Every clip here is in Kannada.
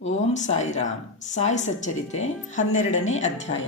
ಓಂ ಸಾಯಿರಾಮ್. ಸಾಯಿ ಸಚ್ಚರಿತೆ 12ನೇ ಅಧ್ಯಾಯ.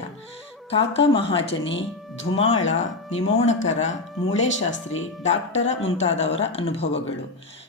ಕಾಕ ಮಹಾಜನಿ, ಧುಮಾಳ, ನಿಮೋಣಕರ, ಮೂಳೆಶಾಸ್ತ್ರಿ, ಡಾಕ್ಟರ ಮುಂತಾದವರ ಅನುಭವಗಳು.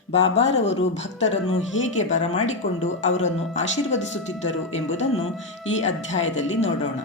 ಬಾಬಾರವರು ಭಕ್ತರನ್ನು ಹೇಗೆ ಬರಮಾಡಿಕೊಂಡು ಅವರನ್ನು ಆಶೀರ್ವದಿಸುತ್ತಿದ್ದರು ಎಂಬುದನ್ನು ಈ ಅಧ್ಯಾಯದಲ್ಲಿ ನೋಡೋಣ.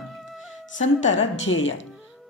ಸಂತರ ಧ್ಯೇಯ: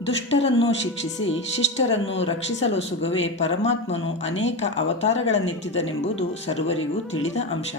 ದುಷ್ಟರನ್ನು ಶಿಕ್ಷಿಸಿ ಶಿಷ್ಟರನ್ನು ರಕ್ಷಿಸಲೊಸುಗವೇ ಪರಮಾತ್ಮನು ಅನೇಕ ಅವತಾರಗಳನ್ನೆತ್ತಿದನೆಂಬುದು ಸರ್ವರಿಗೂ ತಿಳಿದ ಅಂಶ.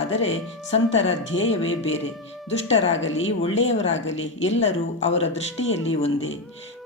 ಆದರೆ ಸಂತರ ಧ್ಯೇಯವೇ ಬೇರೆ. ದುಷ್ಟರಾಗಲಿ ಒಳ್ಳೆಯವರಾಗಲಿ ಎಲ್ಲರೂ ಅವರ ದೃಷ್ಟಿಯಲ್ಲಿ ಒಂದೇ.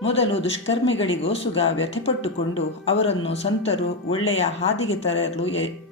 ಮೊದಲು ದುಷ್ಕರ್ಮಿಗಳಿಗೋಸುಗ ವ್ಯಥೆಪಟ್ಟುಕೊಂಡು ಅವರನ್ನು ಸಂತರು ಒಳ್ಳೆಯ ಹಾದಿಗೆ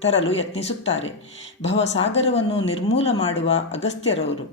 ತರಲು ಯತ್ನಿಸುತ್ತಾರೆ. ಭವಸಾಗರವನ್ನು ನಿರ್ಮೂಲ ಮಾಡುವ ಅಗಸ್ತ್ಯರವರು.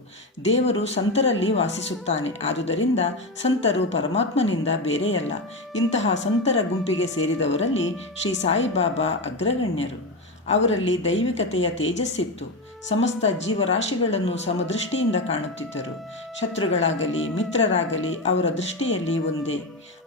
ದೇವರು ಸಂತರಲ್ಲಿ ವಾಸಿಸುತ್ತಾನೆ. ಆದುದರಿಂದ ಸಂತರು ಪರಮಾತ್ಮನಿಂದ ಬೇರೆಯಲ್ಲ. ಇಂತಹ ಸಂತರ ಗುಂಪಿಗೆ ಸೇರಿದವರಲ್ಲಿ ಶ್ರೀ ಸಾಯಿಬಾಬಾ ಅಗ್ರಗಣ್ಯರು. ಅವರಲ್ಲಿ ದೈವಿಕತೆಯ ತೇಜಸ್ಸಿತ್ತು. ಸಮಸ್ತ ಜೀವರಾಶಿಗಳನ್ನು ಸಮದೃಷ್ಟಿಯಿಂದ ಕಾಣುತ್ತಿದ್ದರು. ಶತ್ರುಗಳಾಗಲಿ ಮಿತ್ರರಾಗಲಿ ಅವರ ದೃಷ್ಟಿಯಲ್ಲಿ ಒಂದೇ.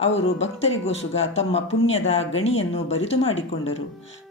ಅವರು ಭಕ್ತರಿಗೋಸುಗ ತಮ್ಮ ಪುಣ್ಯದ ಗಣಿಯನ್ನು ಬರಿದು ಮಾಡಿಕೊಂಡರು.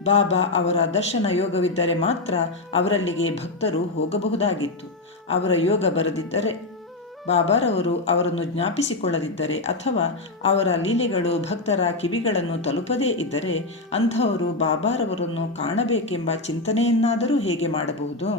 ಬಾಬಾ ಅವರ ದರ್ಶನ ಯೋಗವಿದ್ದರೆ ಮಾತ್ರ ಅವರಲ್ಲಿಗೆ ಭಕ್ತರು ಹೋಗಬಹುದಾಗಿತ್ತು. ಅವರ ಯೋಗ ಬರದಿದ್ದರೆ, ಬಾಬಾರವರು ಅವರನ್ನು ಜ್ಞಾಪಿಸಿಕೊಳ್ಳದಿದ್ದರೆ ಅಥವಾ ಅವರ ಲೀಲೆಗಳು ಭಕ್ತರ ಕಿವಿಗಳನ್ನು ತಲುಪದೇ ಇದ್ದರೆ ಅಂಥವರು ಬಾಬಾರವರನ್ನು ಕಾಣಬೇಕೆಂಬ ಚಿಂತನೆಯನ್ನಾದರೂ ಹೇಗೆ ಮಾಡಬಹುದು?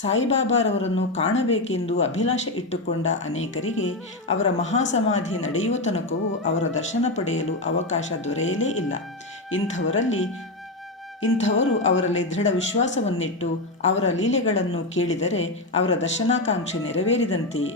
ಸಾಯಿಬಾಬಾರವರನ್ನು ಕಾಣಬೇಕೆಂದು ಅಭಿಲಾಷೆ ಇಟ್ಟುಕೊಂಡ ಅನೇಕರಿಗೆ ಅವರ ಮಹಾಸಮಾಧಿ ನಡೆಯುವ ತನಕವೂ ಅವರ ದರ್ಶನ ಪಡೆಯಲು ಅವಕಾಶ ದೊರೆಯಲೇ ಇಲ್ಲ. ಇಂಥವರು ಅವರಲ್ಲಿ ದೃಢ ವಿಶ್ವಾಸವನ್ನಿಟ್ಟು ಅವರ ಲೀಲೆಗಳನ್ನು ಕೇಳಿದರೆ ಅವರ ದರ್ಶನಾಕಾಂಕ್ಷೆ ನೆರವೇರಿದಂತೆಯೇ.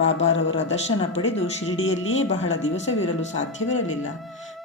ಬಾಬಾರವರ ದರ್ಶನ ಪಡೆದು ಶಿರಡಿಯಲ್ಲಿಯೇ ಬಹಳ ದಿವಸವಿರಲು ಸಾಧ್ಯವಿರಲಿಲ್ಲ.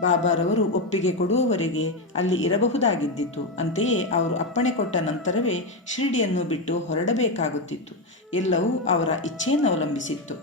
ಬಾಬಾರವರು ಒಪ್ಪಿಗೆ ಕೊಡುವವರೆಗೆ ಅಲ್ಲಿ ಇರಬಹುದಾಗಿದ್ದಿತು. ಅಂತೆಯೇ ಅವರು ಅಪ್ಪಣೆ ಕೊಟ್ಟ ನಂತರವೇ ಶಿರಡಿಯನ್ನು ಬಿಟ್ಟು ಹೊರಡಬೇಕಾಗುತ್ತಿತ್ತು. ಎಲ್ಲವೂ ಅವರ ಇಚ್ಛೆಯನ್ನವಲಂಬಿಸಿತ್ತು.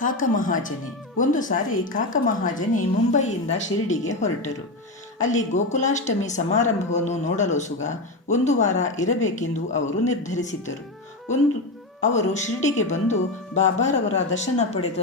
ಕಾಕ ಮಹಾಜನಿ. ಒಂದು ಸಾರಿ ಕಾಕ ಮಹಾಜನಿ ಮುಂಬಯಿಯಿಂದ ಶಿರಡಿಗೆ ಹೊರಟರು. ಅಲ್ಲಿ ಗೋಕುಲಾಷ್ಟಮಿ ಸಮಾರಂಭವನ್ನು ನೋಡಲೋಸುಗ 1 ವಾರ ಇರಬೇಕೆಂದು ಅವರು ನಿರ್ಧರಿಸಿದ್ದರು. ಅವರು ಶಿರಡಿಗೆ ಬಂದು ಬಾಬಾರವರ ದರ್ಶನ ಪಡೆದ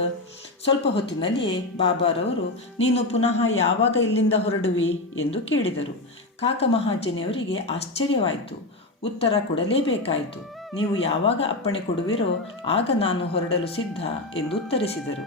ಸ್ವಲ್ಪ ಹೊತ್ತಿನಲ್ಲಿಯೇ ಬಾಬಾರವರು, ನೀನು ಪುನಃ ಯಾವಾಗ ಇಲ್ಲಿಂದ ಹೊರಡುವಿ ಎಂದು ಕೇಳಿದರು. ಕಾಕ ಮಹಾಜನಿಯವರಿಗೆ ಆಶ್ಚರ್ಯವಾಯಿತು. ಉತ್ತರ ಕೊಡಲೇಬೇಕಾಯಿತು. ನೀವು ಯಾವಾಗ ಅಪ್ಪಣೆ ಕೊಡುವಿರೋ ಆಗ ನಾನು ಹೊರಡಲು ಸಿದ್ಧ ಎಂದು ಉತ್ತರಿಸಿದರು.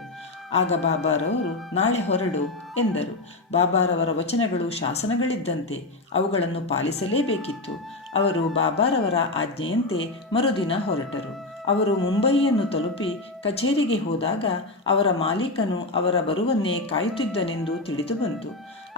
ಆಗ ಬಾಬಾರವರು, ನಾಳೆ ಹೊರಡು ಎಂದರು. ಬಾಬಾರವರ ವಚನಗಳು ಶಾಸನಗಳಿದ್ದಂತೆ. ಅವುಗಳನ್ನು ಪಾಲಿಸಲೇಬೇಕಿತ್ತು. ಅವರು ಬಾಬಾರವರ ಆಜ್ಞೆಯಂತೆ ಮರುದಿನ ಹೊರಟರು. ಅವರು ಮುಂಬಯಿಯನ್ನು ತಲುಪಿ ಕಚೇರಿಗೆ ಹೋದಾಗ ಅವರ ಮಾಲೀಕನು ಅವರ ಬರುವನ್ನೇ ಕಾಯುತ್ತಿದ್ದನೆಂದು ತಿಳಿದು ಬಂತು.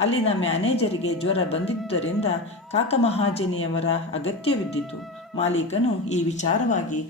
ಅಲ್ಲಿನ ಮ್ಯಾನೇಜರಿಗೆ ಜ್ವರ ಬಂದಿದ್ದರಿಂದ ಕಾಕ ಮಹಾಜನಿಯವರ ಅಗತ್ಯವಿದ್ದಿತು. ಮಾಲೀಕನು ಈ ವಿಚಾರವಾಗಿ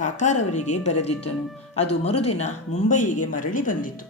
ಕಾಕಾರವರಿಗೆ ಬರೆದಿದ್ದನು. ಅದು ಮರುದಿನ ಮುಂಬಯಿಗೆ ಮರಳಿ ಬಂದಿತು.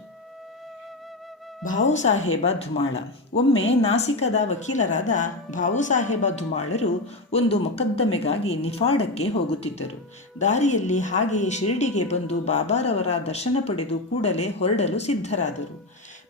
ಭಾವುಸಾಹೇಬ ಧುಮಾಳ. ಒಮ್ಮೆ ನಾಸಿಕದ ವಕೀಲರಾದ ಭಾವುಸಾಹೇಬ ಧುಮಾಳರು ಒಂದು ಮೊಕದ್ದಮೆಗಾಗಿ ನಿಫಾಡಕ್ಕೆ ಹೋಗುತ್ತಿದ್ದರು. ದಾರಿಯಲ್ಲಿ ಹಾಗೆಯೇ ಶಿರಡಿಗೆ ಬಂದು ಬಾಬಾರವರ ದರ್ಶನ ಪಡೆದು ಕೂಡಲೇ ಹೊರಡಲು ಸಿದ್ಧರಾದರು.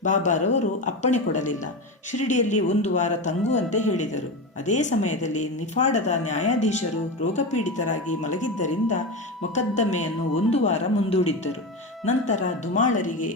ಬಾಬಾರವರು ಅಪ್ಪಣೆ ಕೊಡಲಿಲ್ಲ. ಶಿರಡಿಯಲ್ಲಿ 1 ವಾರ ತಂಗುವಂತೆ ಹೇಳಿದರು. ಅದೇ ಸಮಯದಲ್ಲಿ ನಿಫಾಡದ ನ್ಯಾಯಾಧೀಶರು ರೋಗಪೀಡಿತರಾಗಿ ಮಲಗಿದ್ದರಿಂದ ಮೊಕದ್ದಮೆಯನ್ನು 1 ವಾರ ಮುಂದೂಡಿದ್ದರು. ನಂತರ ಧುಮಾಳರಿಗೆ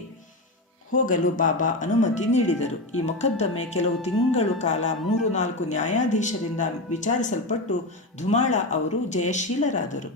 ಹೋಗಲು ಬಾಬಾ ಅನುಮತಿ ನೀಡಿದರು. ಈ ಮೊಕದ್ದಮೆ ಕೆಲವು ತಿಂಗಳು ಕಾಲ 3-4 ನ್ಯಾಯಾಧೀಶರಿಂದ ವಿಚಾರಿಸಲ್ಪಟ್ಟು ಧುಮಾಳ ಅವರು ಜಯಶೀಲರಾದರು.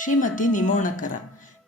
ಶ್ರೀಮತಿ ನಿಮೋಣಕರ.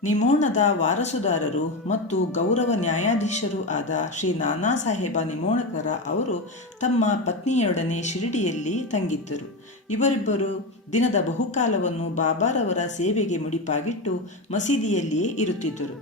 ನಿಮೋಣದ ವಾರಸುದಾರರು ಮತ್ತು ಗೌರವ ನ್ಯಾಯಾಧೀಶರೂ ಆದ ಶ್ರೀ ನಾನಾ ಸಾಹೇಬ ನಿಮೋಣಕರ ಅವರು ತಮ್ಮ ಪತ್ನಿಯೊಡನೆ ಶಿರಡಿಯಲ್ಲಿ ತಂಗಿದ್ದರು. ಇವರಿಬ್ಬರು ದಿನದ ಬಹುಕಾಲವನ್ನು ಬಾಬಾರವರ ಸೇವೆಗೆ ಮುಡಿಪಾಗಿಟ್ಟು ಮಸೀದಿಯಲ್ಲಿಯೇ ಇರುತ್ತಿದ್ದರು.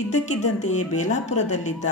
ಇದ್ದಕ್ಕಿದ್ದಂತೆಯೇ ಬೇಲಾಪುರದಲ್ಲಿದ್ದ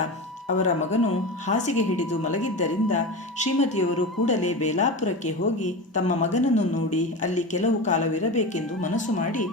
ಅವರ ಮಗನು ಹಾಸಿಗೆ ಹಿಡಿದು ಮಲಗಿದ್ದರಿಂದ ಶ್ರೀಮತಿಯವರು ಕೂಡಲೇ ಬೇಲಾಪುರಕ್ಕೆ ಹೋಗಿ ತಮ್ಮ ಮಗನನ್ನು ನೋಡಿ ಅಲ್ಲಿ ಕೆಲವು ಕಾಲವಿರಬೇಕೆಂದು ಮನಸ್ಸು ಮಾಡಿ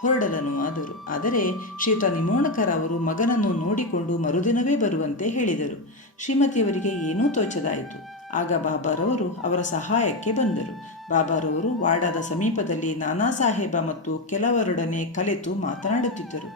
ಹೊರಡಲನು ಆದರು. ಆದರೆ ಶ್ರೀಯುತ ನಿಮೋಣಕರ ಅವರು ಮಗನನ್ನು ನೋಡಿಕೊಂಡು ಮರುದಿನವೇ ಬರುವಂತೆ ಹೇಳಿದರು. ಶ್ರೀಮತಿಯವರಿಗೆ ಏನೂ ತೋಚದಾಯಿತು. ಆಗ ಬಾಬಾರವರು ಅವರ ಸಹಾಯಕ್ಕೆ ಬಂದರು. ಬಾಬಾರವರು ವಾಡಾದ ಸಮೀಪದಲ್ಲಿ ನಾನಾ ಸಾಹೇಬ ಮತ್ತು ಕೆಲವರೊಡನೆ ಕಲೆತು ಮಾತನಾಡುತ್ತಿದ್ದರು.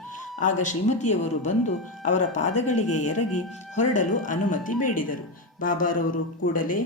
ಆಗ ಶ್ರೀಮತಿಯವರು ಬಂದು ಅವರ ಪಾದಗಳಿಗೆ ಎರಗಿ ಹೊರಡಲು ಅನುಮತಿ ಬೇಡಿದರು. ಬಾಬಾರವರು ಕೂಡಲೇ,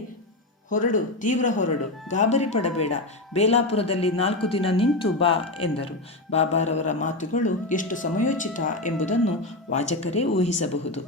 ತೀವ್ರ ಹೊರಡು, ಗಾಬರಿ ಪಡಬೇಡ, ಬೇಲಾಪುರದಲ್ಲಿ 4 ದಿನ ನಿಂತು ಬಾ ಎಂದರು. ಬಾಬಾರವರ ಮಾತುಗಳು ಎಷ್ಟು ಸಮಯೋಚಿತ ಎಂಬುದನ್ನು ವಾಚಕರೇ ಊಹಿಸಬಹುದು.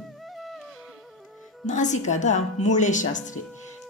ನಾಸಿಕದ ಮೂಳೆಶಾಸ್ತ್ರಿ.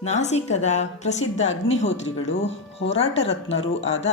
ನಾಸಿಕದ ಪ್ರಸಿದ್ಧ ಅಗ್ನಿಹೋತ್ರಿಗಳು, ಹೋರಾಟ ರತ್ನರೂ ಆದ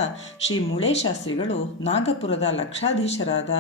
ಶ್ರೀ ಮೂಳೆ ಶಾಸ್ತ್ರಿಗಳು ನಾಗಪುರದ ಲಕ್ಷಾಧೀಶರಾದ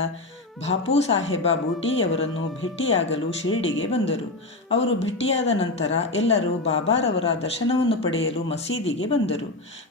ಬಾಪೂ ಸಾಹೇಬ ಬೂಟಿಯವರನ್ನು ಭೇಟಿಯಾಗಲು ಶಿರಡಿಗೆ ಬಂದರು. ಅವರು ಭೇಟಿಯಾದ ನಂತರ ಎಲ್ಲರೂ ಬಾಬಾರವರ ದರ್ಶನವನ್ನು ಪಡೆಯಲು ಮಸೀದಿಗೆ ಬಂದರು.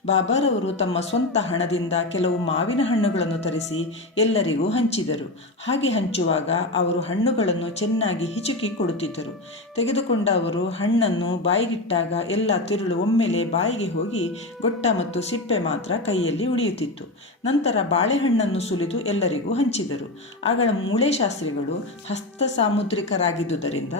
ಬಾಬಾರವರು ತಮ್ಮ ಸ್ವಂತ ಹಣದಿಂದ ಕೆಲವು ಮಾವಿನ ಹಣ್ಣುಗಳನ್ನು ತರಿಸಿ ಎಲ್ಲರಿಗೂ ಹಂಚಿದರು. ಹಾಗೆ ಹಂಚುವಾಗ ಅವರು ಹಣ್ಣುಗಳನ್ನು ಚೆನ್ನಾಗಿ ಹಿಚುಕಿ ಕೊಡುತ್ತಿದ್ದರು. ತೆಗೆದುಕೊಂಡ ಅವರು ಹಣ್ಣನ್ನು ಬಾಯಿಗಿಟ್ಟಾಗ ಎಲ್ಲ ತಿರುಳು ಒಮ್ಮೆಲೆ ಬಾಯಿಗೆ ಹೋಗಿ ಗೊಟ್ಟ ಮತ್ತು ಸಿಪ್ಪೆ ಮಾತ್ರ ಕೈಯಲ್ಲಿ ಉಳಿಯುತ್ತಿತ್ತು. ನಂತರ ಬಾಳೆಹಣ್ಣನ್ನು ಸುಲಿದು ಎಲ್ಲರಿಗೂ ಹಂಚಿದರು. ಆಗಳ ಮೂಳೆ ಶಾಸ್ತ್ರಿಗಳು ಹಸ್ತ ಸಾಮುದ್ರಿಕರಾಗಿದ್ದುದರಿಂದ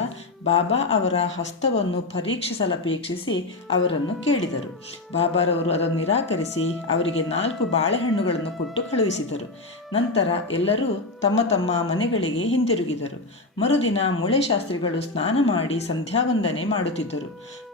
ಬಾಬಾ ಅವರ ಹಸ್ತವನ್ನು ಪರೀಕ್ಷಿಸಲಪೇಕ್ಷಿಸಿ ಅವರನ್ನು ಕೇಳಿದರು. ಬಾಬಾರವರು ಅದನ್ನು ನಿರಾಕರಿಸಿ ಅವರಿಗೆ 4 ಬಾಳೆಹಣ್ಣುಗಳನ್ನು ಕೊಟ್ಟು ಕಳುಹಿಸಿದರು. ನಂತರ ಎಲ್ಲರೂ ತಮ್ಮ ತಮ್ಮ ಮನೆಗಳಿಗೆ ಹಿಂದಿರುಗಿದರು. ಮರುದಿನ ಮೂಳೆ ಶಾಸ್ತ್ರಿಗಳು ಸ್ನಾನ ಮಾಡಿ ಸಂಧ್ಯಾವಂದನೆ ಮಾಡುತ್ತಿದ್ದರು.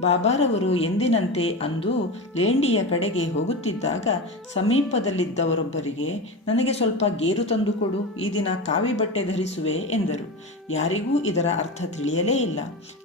ಬಾಬಾರವರು ಎಂದಿನಂತೆ ಅಂದು ಲೇಂಡಿಯ ಕಡೆಗೆ ಹೋಗುತ್ತಿದ್ದಾಗ ಸಮೀಪದಲ್ಲಿದ್ದವರೊಬ್ಬರಿಗೆ, ನನಗೆ ಸ್ವಲ್ಪ ಗೇರು ತಂದು ಕೊಡು, ಈ ದಿನ ಕಾವಿ ಬಟ್ಟೆ ಧರಿಸುವೆ ಎಂದರು. ಯಾರಿಗೂ ಇದರ ಅರ್ಥ ತಿಳಿಯಲೇ ಇಲ್ಲ.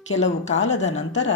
ಕೆಲವು ಕಾಲದ ನಂತರ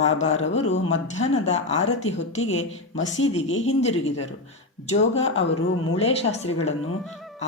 ಬಾಬಾರವರು ಮಧ್ಯಾಹ್ನದ ಆರತಿ ಹೊತ್ತಿಗೆ ಮಸೀದಿಗೆ ಹಿಂದಿರುಗಿದರು. ಜೋಗ ಅವರು ಮೂಳೆ ಶಾಸ್ತ್ರಿಗಳನ್ನು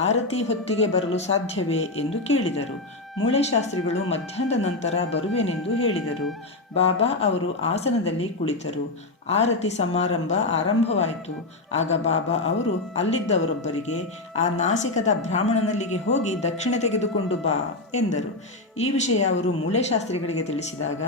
ಆರತಿ ಹೊತ್ತಿಗೆ ಬರಲು ಸಾಧ್ಯವೇ ಎಂದು ಕೇಳಿದರು. ಮೂಳೆ ಶಾಸ್ತ್ರಿಗಳು ಮಧ್ಯಾಹ್ನದ ನಂತರ ಬರುವೆನೆಂದು ಹೇಳಿದರು. ಬಾಬಾ ಅವರು ಆಸನದಲ್ಲಿ ಕುಳಿತರು. ಆರತಿ ಸಮಾರಂಭ ಆರಂಭವಾಯಿತು. ಆಗ ಬಾಬಾ ಅವರು ಅಲ್ಲಿದ್ದವರೊಬ್ಬರಿಗೆ, ಆ ನಾಸಿಕದ ಬ್ರಾಹ್ಮಣನಲ್ಲಿಗೆ ಹೋಗಿ ದಕ್ಷಿಣೆ ತೆಗೆದುಕೊಂಡು ಬಾ ಎಂದರು. ಈ ವಿಷಯ ಅವರು ಮೂಳೆ ಶಾಸ್ತ್ರಿಗಳಿಗೆ ತಿಳಿಸಿದಾಗ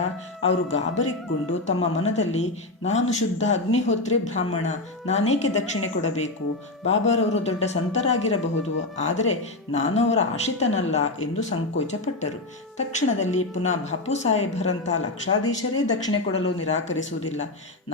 ಅವರು ಗಾಬರಿಗೊಂಡು ತಮ್ಮ ಮನದಲ್ಲಿ, ನಾನು ಶುದ್ಧ ಅಗ್ನಿಹೋತ್ರಿ ಬ್ರಾಹ್ಮಣ, ನಾನೇಕೆ ದಕ್ಷಿಣೆ ಕೊಡಬೇಕು? ಬಾಬಾರವರು ದೊಡ್ಡ ಸಂತರಾಗಿರಬಹುದು, ಆದರೆ ನಾನು ಅವರ ಆಶ್ರಿತನಲ್ಲ ಎಂದು ಸಂಕೋಚಪಟ್ಟರು. ತಕ್ಷಣದಲ್ಲಿ ಪುನಃ ಬಾಪೂ ಸಾಹೇಬರಂಥ ಲಕ್ಷಾಧೀಶರೇ ದಕ್ಷಿಣೆ ಕೊಡಲು ನಿರಾಕರಿಸುವುದಿಲ್ಲ,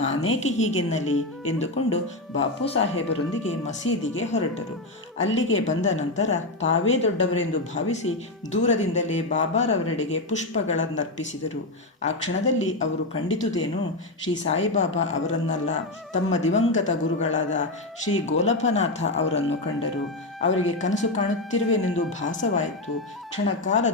ನಾನೇಕೆ ಹೀಗೆನ್ನಲಿ ಎಂದುಕೊಂಡು ಬಾಪೂ ಸಾಹೇಬರೊಂದಿಗೆ ಮಸೀದಿಗೆ ಹೊರಟರು. ಅಲ್ಲಿಗೆ ಬಂದ ನಂತರ ತಾವೇ ದೊಡ್ಡವರೆಂದು ಭಾವಿಸಿ ದೂರದಿಂದಲೇ ಬಾಬಾರವರೆಡೆಗೆ ಪುಷ್ಪಗಳನ್ನರ್ಪಿಸಿದರು. ಆ ಕ್ಷಣದಲ್ಲಿ ಅವರು ಕಂಡಿತುದೇನು, ಶ್ರೀ ಸಾಯಿಬಾಬಾ ಅವರನ್ನಲ್ಲ, ತಮ್ಮ ದಿವಂಗತ ಗುರುಗಳಾದ ಶ್ರೀ ಗೋಲಪನಾಥ ಅವರನ್ನು ಕಂಡರು. ಅವರಿಗೆ ಕನಸು ಕಾಣುತ್ತಿರುವೆನೆಂದು ಭಾಸವಾಯಿತು. ಕ್ಷಣಕಾಲ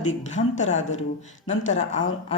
ದಿಗ್ಭ್ರಾಂತರಾದರು. ನಂತರ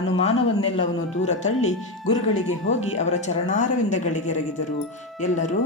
ಅನುಮಾನವನ್ನೆಲ್ಲವನ್ನು ದೂರ ತಳ್ಳಿ ಗುರುಗಳಿಗೆ ಹೋಗಿ ಅವರ ಚರಣಾರವಿಂದಗಳಿಗೆ ಎರಗಿದರು. ಎಲ್ಲರೂ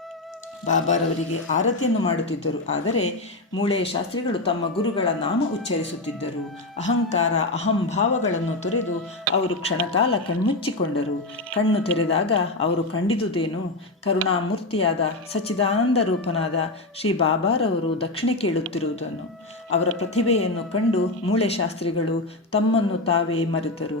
ಬಾಬಾರವರಿಗೆ ಆರತಿಯನ್ನು ಮಾಡುತ್ತಿದ್ದರು. ಆದರೆ ಮೂಳೆ ಶಾಸ್ತ್ರಿಗಳು ತಮ್ಮ ಗುರುಗಳ ನಾಮ ಉಚ್ಚರಿಸುತ್ತಿದ್ದರು. ಅಹಂಕಾರ ಅಹಂಭಾವಗಳನ್ನು ತೊರೆದು ಅವರು ಕ್ಷಣಕಾಲ ಕಣ್ಮುಚ್ಚಿಕೊಂಡರು. ಕಣ್ಣು ತೆರೆದಾಗ ಅವರು ಕಂಡಿದುದೇನು, ಕರುಣಾಮೂರ್ತಿಯಾದ ಸಚ್ಚಿದಾನಂದ ರೂಪನಾದ ಶ್ರೀ ಬಾಬಾರವರು ದಕ್ಷಿಣೆ ಕೇಳುತ್ತಿರುವುದನ್ನು. ಅವರ ಪ್ರತಿಭೆಯನ್ನು ಕಂಡು ಮೂಳೆ ಶಾಸ್ತ್ರಿಗಳು ತಮ್ಮನ್ನು ತಾವೇ ಮರೆತರು.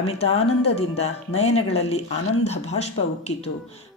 ಅಮಿತಾನಂದದಿಂದ ನಯನಗಳಲ್ಲಿ ಆನಂದ ಬಾಷ್ಪ ಉಕ್ಕಿತು.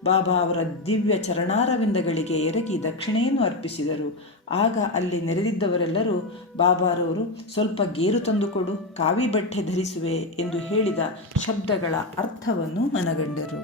ಬಾಬಾ ಅವರ ದಿವ್ಯ ಚರಣಾರವಿಂದಗಳಿಗೆ ಎರಗಿ ದಕ್ಷಿಣೆಯನ್ನು ಅರ್ಪಿಸಿದರು. ಆಗ ಅಲ್ಲಿ ನೆರೆದಿದ್ದವರೆಲ್ಲರೂ ಬಾಬಾರವರು ಸ್ವಲ್ಪ ಗೇರು ತಂದುಕೊಡು, ಕಾವಿ ಬಟ್ಟೆ ಧರಿಸುವೆ ಎಂದು ಹೇಳಿದ ಶಬ್ದಗಳ ಅರ್ಥವನ್ನು ಮನಗಂಡರು.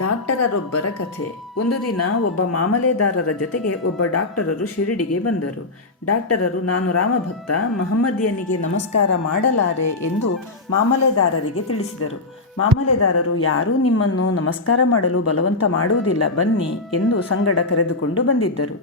ಡಾಕ್ಟರರೊಬ್ಬರ ಕಥೆ. ಒಂದು ದಿನ ಒಬ್ಬ ಮಾಮಲೆದಾರರ ಜೊತೆಗೆ ಒಬ್ಬ ಡಾಕ್ಟರರು ಶಿರಡಿಗೆ ಬಂದರು. ಡಾಕ್ಟರರು, ನಾನು ರಾಮಭಕ್ತ, ಮಹಮ್ಮದಿಯನಿಗೆ ನಮಸ್ಕಾರ ಮಾಡಲಾರೆ ಎಂದು ಮಾಮಲೆದಾರರಿಗೆ ತಿಳಿಸಿದರು. ಮಾಮಲೆದಾರರು, ಯಾರೂ ನಿಮ್ಮನ್ನು ನಮಸ್ಕಾರ ಮಾಡಲು ಬಲವಂತ ಮಾಡುವುದಿಲ್ಲ, ಬನ್ನಿ ಎಂದು ಸಂಗಡ ಕರೆದುಕೊಂಡು ಬಂದಿದ್ದರು.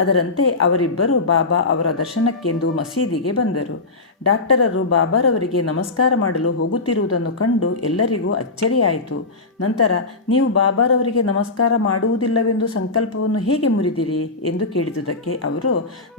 ಅದರಂತೆ ಅವರಿಬ್ಬರು ಬಾಬಾ ಅವರ ದರ್ಶನಕ್ಕೆಂದು ಮಸೀದಿಗೆ ಬಂದರು. ಡಾಕ್ಟರರು ಬಾಬಾರವರಿಗೆ ನಮಸ್ಕಾರ ಮಾಡಲು ಹೋಗುತ್ತಿರುವುದನ್ನು ಕಂಡು ಎಲ್ಲರಿಗೂ ಅಚ್ಚರಿಯಾಯಿತು. ನಂತರ, ನೀವು ಬಾಬಾರವರಿಗೆ ನಮಸ್ಕಾರ ಮಾಡುವುದಿಲ್ಲವೆಂದು ಸಂಕಲ್ಪವನ್ನು ಹೇಗೆ ಮುರಿದಿರಿ ಎಂದು ಕೇಳಿದುದಕ್ಕೆ ಅವರು,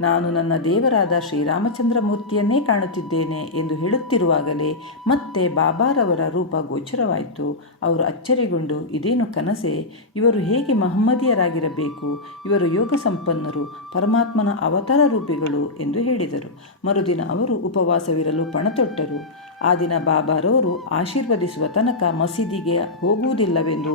ನಾನು ನನ್ನ ದೇವರಾದ ಶ್ರೀರಾಮಚಂದ್ರ ಮೂರ್ತಿಯನ್ನೇ ಕಾಣುತ್ತಿದ್ದೇನೆ ಎಂದು ಹೇಳುತ್ತಿರುವಾಗಲೇ ಮತ್ತೆ ಬಾಬಾರವರ ರೂಪ ಗೋಚರವಾಯಿತು. ಅವರು ಅಚ್ಚರಿಗೊಂಡು, ಇದೇನು ಕನಸೆ? ಇವರು ಹೇಗೆ ಮಹಮ್ಮದಿಯರಾಗಿರಬೇಕು? ಇವರು ಯೋಗ ಸಂಪನ್ನರು, ಪರಮಾತ್ಮನ ಅವತಾರ ರೂಪಿಗಳು ಎಂದು ಹೇಳಿದರು. ಮರುದಿನ ಅವರು ಉಪವಾಸವಿರಲು ಪಣತೊಟ್ಟರು. ಆ ದಿನ ಬಾಬಾರವರು ಆಶೀರ್ವದಿಸುವ ತನಕ ಮಸೀದಿಗೆ ಹೋಗುವುದಿಲ್ಲವೆಂದು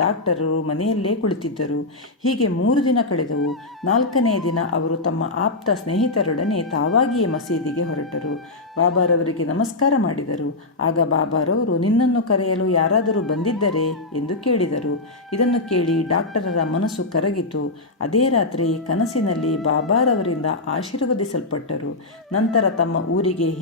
ಡಾಕ್ಟರರು ಮನೆಯಲ್ಲೇ ಕುಳಿತಿದ್ದರು. ಹೀಗೆ 3 ದಿನ ಕಳೆದವು. 4ನೆಯ ದಿನ ಅವರು ತಮ್ಮ ಆಪ್ತ ಸ್ನೇಹಿತರೊಡನೆ ತಾವಾಗಿಯೇ ಮಸೀದಿಗೆ ಹೊರಟರು. ಬಾಬಾರವರಿಗೆ ನಮಸ್ಕಾರ ಮಾಡಿದರು. ಆಗ ಬಾಬಾರವರು, ನಿನ್ನನ್ನು ಕರೆಯಲು ಯಾರಾದರೂ ಬಂದಿದ್ದರೇ ಎಂದು ಕೇಳಿದರು. ಇದನ್ನು ಕೇಳಿ ಡಾಕ್ಟರರ ಮನಸ್ಸು ಕರಗಿತು. ಅದೇ ರಾತ್ರಿ ಕನಸಿನಲ್ಲಿ ಬಾಬಾರವರಿಂದ ಆಶೀರ್ವದಿಸಲ್ಪಟ್ಟರು. ನಂತರ ತಮ್ಮ ಊರಿಗೆ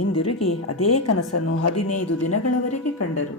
ಹಿಂದಿರುಗಿ ಅದೇ ಕನಸನ್ನು 15 ದಿನಗಳವರೆಗೆ ಕಂಡರು.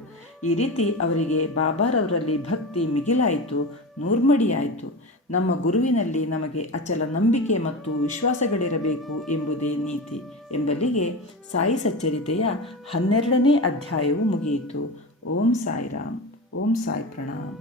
ಈ ರೀತಿ ಅವರಿಗೆ ಬಾಬಾರವರಲ್ಲಿ ಭಕ್ತಿ ಮಿಗಿಲಾಯಿತು, ನೂರ್ಮಡಿಯಾಯಿತು. ನಮ್ಮ ಗುರುವಿನಲ್ಲಿ ನಮಗೆ ಅಚಲ ನಂಬಿಕೆ ಮತ್ತು ವಿಶ್ವಾಸಗಳಿರಬೇಕು ಎಂಬುದೇ ನೀತಿ ಎಂಬಲ್ಲಿಗೆ ಸಾಯಿ ಸಚ್ಚರಿತೆಯ 12ನೇ ಅಧ್ಯಾಯವು ಮುಗಿಯಿತು. ಓಂ ಸಾಯಿರಾಮ್. ಓಂ ಸಾಯಿ ಪ್ರಣಾಮ್.